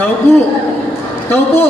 Tao po! Tao po!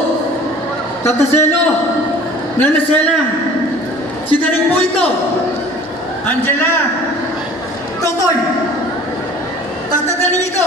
Tata Selo! Nana Selang! Si Daring po ito! Angela! Totoy! Tata Daring ito!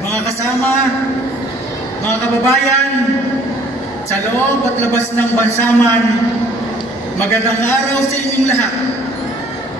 Mga kasama, mga kababayan, sa loob at labas ng bansaman, magandang araw sa inyong lahat.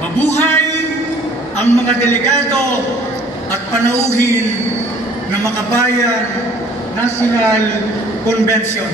Mabuhay ang mga delegado at panauhin ng Makabayan National Convention.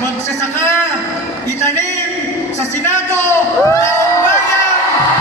Magsasaka, itanim sa Senado, taong bayan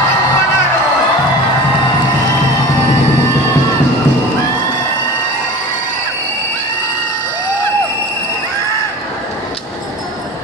ang panalo!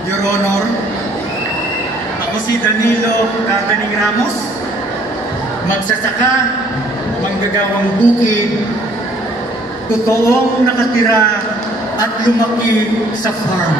Your Honor, ako si Danilo Caganing Ramos, magsasaka, manggagawang bukid, totoong nakatira at lumaki sa farm.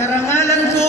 Karangalan ko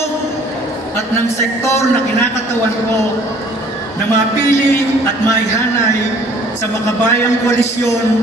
at ng sektor na kinakatawan ko na mapili at maihanay sa Makabayang Koalisyon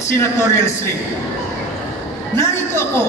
Senatorial Slate. Narito ako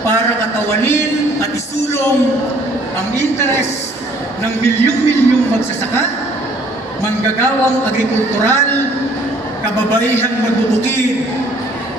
para katawanin at isulong ang interes ng milyong-milyong magsasaka, manggagawang agrikultural, kababaihang magbubukid,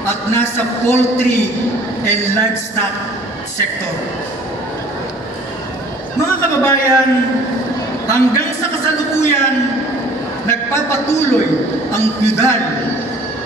at nasa poultry and livestock sector. Mga kababayan, hanggang sa kasalukuyan, nagpapatuloy ang piyudal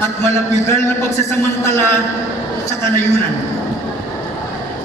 at malapidal na pagsasamantala sa kanayunan.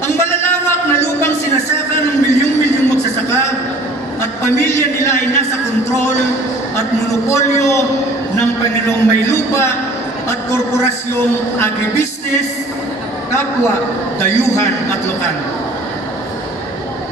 Ang malalawak na lupang sinasaka ng milyong-milyong magsasaka at pamilya nila ay nasa kontrol at monopolyo ng Panginoong may lupa at korporasyong agribusiness, kapwa, dayuhan at lokal.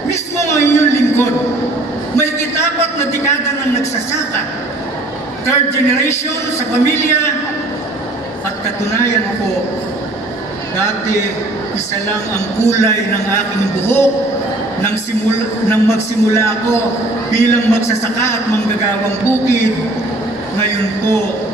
Mismo ang inyong lingkod, may kitapat na dekada ng nagsasaka, third generation sa pamilya, at katunayan ko, dati isa lang ang kulay ng aking buhok nang magsimula ako bilang magsasaka at manggagawang bukid. Ngayon po,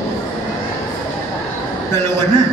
dalawa na.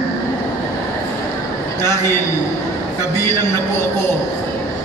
Dahil kabilang na po ako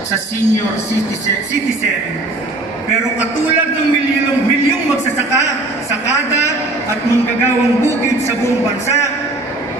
sa senior citizen. Pero katulad ng milyong magsasaka, sakada at manggagawang bukid sa buong bansa,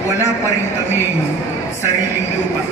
wala pa rin kaming sariling lupa.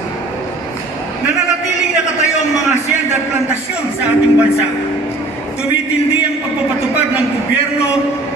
Nananatiling nakatayo ang mga hasyenda at plantasyon sa ating bansa. Tumitindi ang pagpapatupad ng gobyerno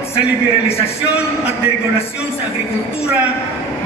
sa liberalisasyon at deregulasyon sa agrikultura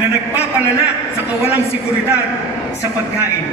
na nagpapalala sa kawalang seguridad sa pagkain.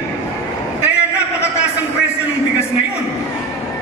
Kaya napakataas ang presyo ng bigas ngayon.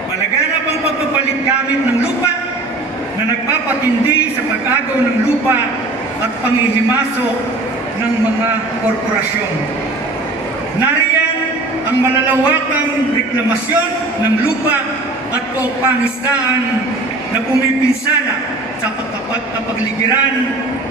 Malaganap ang pagpapalit gamit ng lupa na nagpapatindi sa pag-agaw ng lupa at panghihimasok ng mga korporasyon. Nariyan ang malalawakang reklamasyon ng lupa at pangisdaan na pumipinsala sa kapagligiran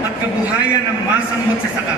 at kabuhayan ng masang magsasaka.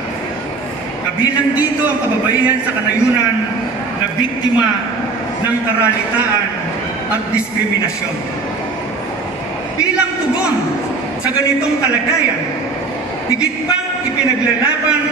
Kabilang dito ang kababaihan sa kanayunan na biktima ng karalitaan at diskriminasyon. Bilang tugon sa ganitong kalagayan, higit pang ipaglalaban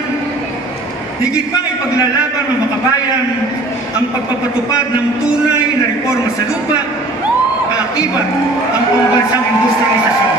ng Makabayan ang pagpapatupad ng tunay na reforma sa lupa, kaakibat ang pambansang industrialisasyon.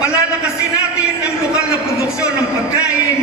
Palalakasin natin ang lokal na produksyon ng pagkain,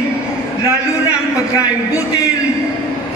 lalo na ang pagkain butil,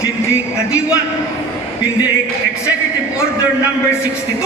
hindi kadiwa, hindi Executive Order number 62,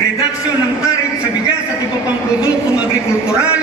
reduction ng tarif sa bigas at iba pang produktong agrikultural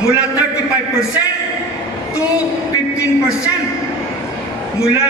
mula 35% to 15% mula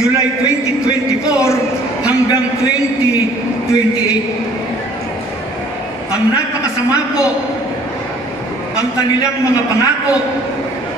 July 2024 hanggang 2028. Ang napakasama po ang kanilang mga pangako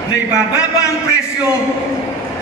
na ibababa ang presyo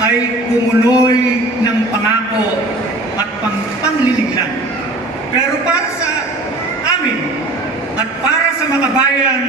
ay kumuloy ng pangako panglilig lang. Pero para sa amin at para sa mga bayan,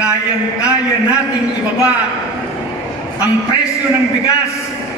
kayang-kaya nating ibaba ang presyo ng bigas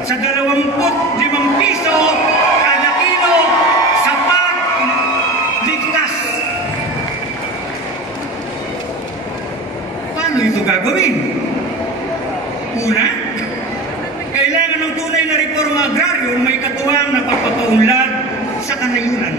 sa 25 piso kada kilo, sapat, ligtas. Paano ito gagawin? Una, kailangan ng tunay na reforma agraryo na may katuwang na pagpapaunlad sa kanayunan.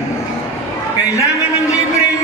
Kailangan ng libreng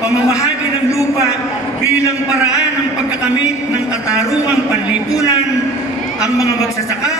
pamamahagi ng lupa bilang paraan ng pagkakamit ng katarungang panlipunan, ang mga magsasaka,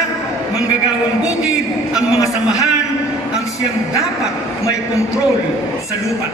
manggagawang bukid, ang mga samahan, ang siyang dapat may kontrol sa lupa.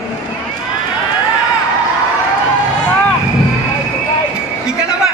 Ikalawa,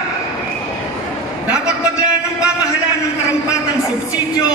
dapat maglaan ng pamahalaan ng karampatang subsidyo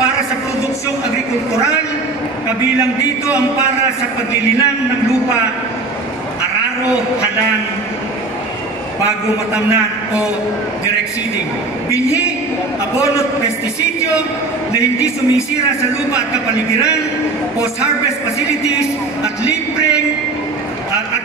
para sa produksyong agrikultural, kabilang dito ang para sa paglililang ng lupa, araro, halang, bago matamnan o direct seeding. Binhi, abono at pestisidyo na hindi sumisira sa lupa at kapaligiran, post-harvest facilities at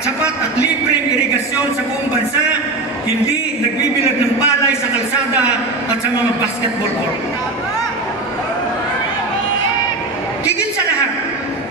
sapat at libreng irigasyon sa buong bansa, hindi nagbibilag ng palay sa kalsada at sa mga basketball court. Higit sa lahat,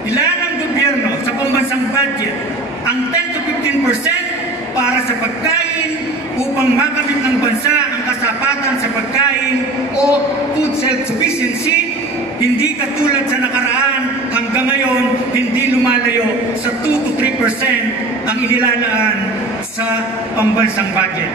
ilan ang gobyerno sa pambansang budget ang 10 to 15% para sa pagkain upang makamit ng bansa ang kasapatan sa pagkain o food self-sufficiency, hindi katulad sa nakaraan hanggang ngayon hindi lumalayo sa 2 to 3% ang inilalaan sa pambansang budget.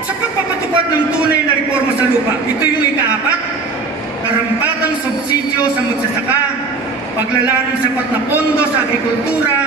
Sa pagpapatupad ng tunay na reforma sa lupa, ito yung ikaapat, karampatang subsidyo sa magsasaka, paglalaan ng sapat na pondo sa agrikultura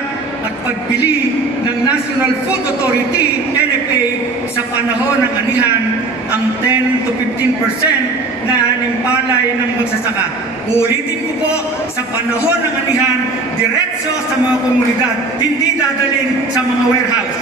at pagbili ng National Food Authority, NFA, sa panahon ng anihan ang 10 to 15% na aning palay ng magsasaka. Ulitin ko po, sa panahon ng anihan, diretso sa mga komunidad, hindi dadalhin sa mga warehouse.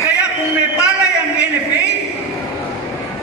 Kaya kung may palay ang NFA,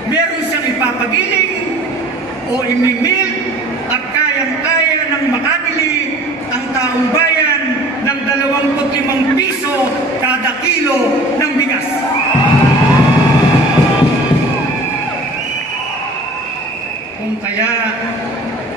meron siyang ipapagiling o imimil at kayang-kaya ng makabili ang taong bayan ng 25 piso kada kilo ng bigas. Kung kaya,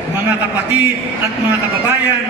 mga kapatid at mga kababayan,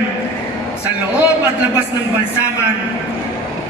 sa loob at labas ng bansaman,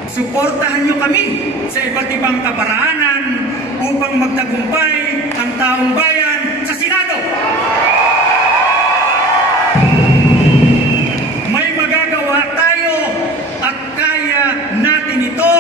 suportahan nyo kami sa iba't ibang kaparaanan upang magtagumpay ang taong bayan sa Senado. May magagawa tayo at kaya natin ito.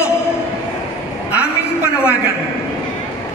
Aming panawagan,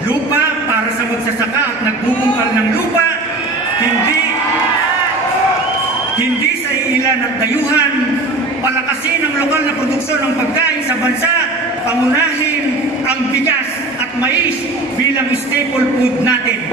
lupa para sa magsasaka at nagbubungkal ng lupa, hindi sa ilan at dayuhan, palakasin ang lokal na produksyon ng pagkain sa bansa, pangunahin ang bigas at mais bilang staple food natin.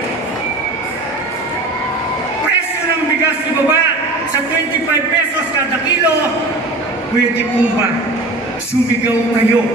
Presyo ng bigas ibaba sa 25 pesos kada kilo. Pwede po ba sumigaw kayo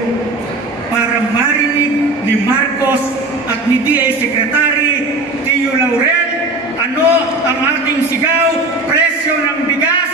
para marinig ni Marcos at ni DA Secretary Tio Laurel ano ang ating sigaw? Presyo ng bigas?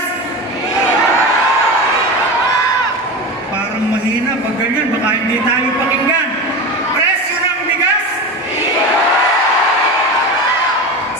Parang mahina pag ganyan, baka hindi tayo pakinggan. Presyo ng bigas?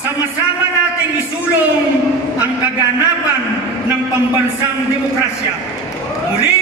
Sama-sama nating isulong ang kaganapan ng pambansang demokrasya. Muli,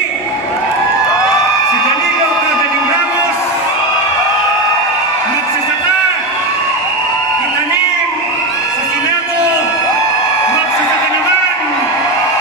si Danilo Cagaling Ramos, magsasaka, itanim sa Senado, magsasaka naman,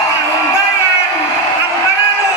taong bayan ang panalo!